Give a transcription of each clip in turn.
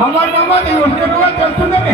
हमारे मामा जी उसके बाद चलते रहे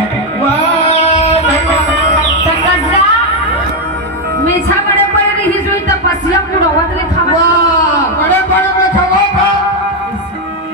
मीठा बड़े बड़े रही जोई त पसिया पुरवत ले खावा वाह बड़े बड़े में खावा था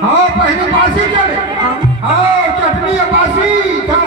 हां पहले बासी चले हां चटनी बासी था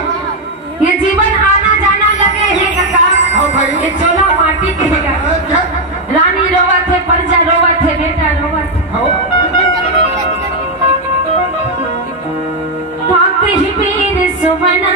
ये जीवन आना जाना लगे है काका हां भाई ये चोला माटी के है काका रानी रोवत है प्रजा रोवत है बेटा रोवत हां पाक ही वीर सुमना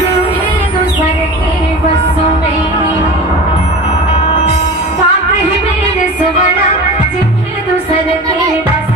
जो है दूसरे के बस में पाक ही वीर सुमना जो है दूसरे के बस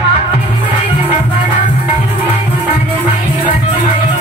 पाक ही वीर सुमना जो है दूसरे के बस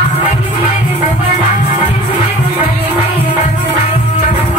पाक ही वीर सुमना जो है दूसरे के बस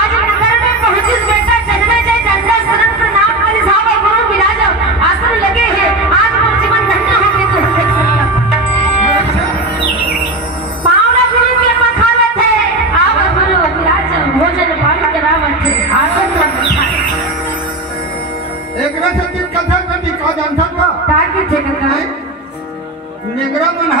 नेगरा बना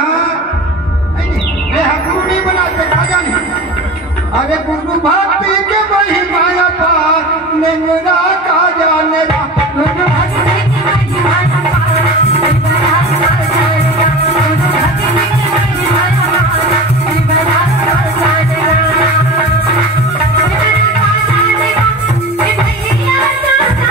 ये गुरु नहीं बनाते खाजा नहीं अरे गुरु भक्ति के वही माया पार नेगरा का जाने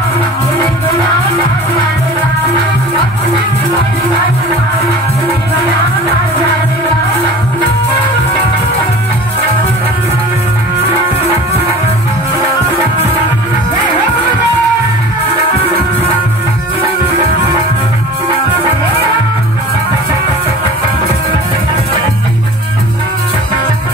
Bye.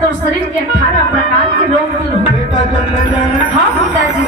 तो शरीर के 18 प्रकार के रोग दूर हो। बेटा जब ले जाए हाँ पिताजी।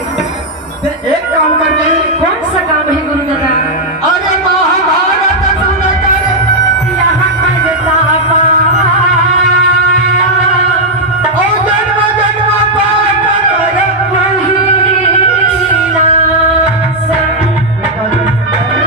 तो एक काम करके कौन सा काम है गुरुदादा? अरे महाभारत सुनकर यहाँ करता ओ जन्म जन्म पाठ कर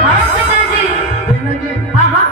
हाँ पिताजी। हाँ हाँ।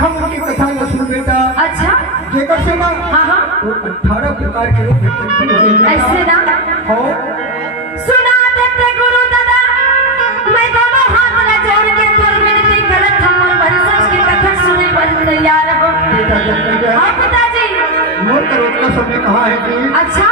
खम की कथा न सुन बेटा। अच्छा जेकर से ना हाँ हाँ वो 18 प्रकार के रोग ऐसे ना हो। सुना देते गुरु दादा, मैं दोनों हाथ न जोड़ के तुर विनती करत हूँ और सच की कथा सुने पर तैयार हो। बेटा जब ले जाए हाँ पिताजी। मोर का रोग का सबने कहा है कि अच्छा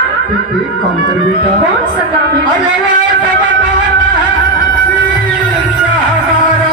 एक काम कर बेटा। कौन सा काम है? अरे वो सब काम है वीर हमारा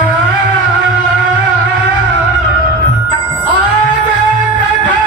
आगे कथा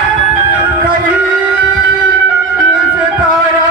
कहीं से तारा।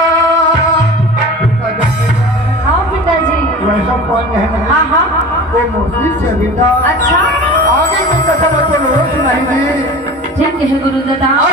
हाँ पिताजी। वैसा कौन है ना हाँ हाँ वो मोदी से बेटा अच्छा आगे की कथा तो रोज सुनाएंगे। ठीक है गुरु दादा। और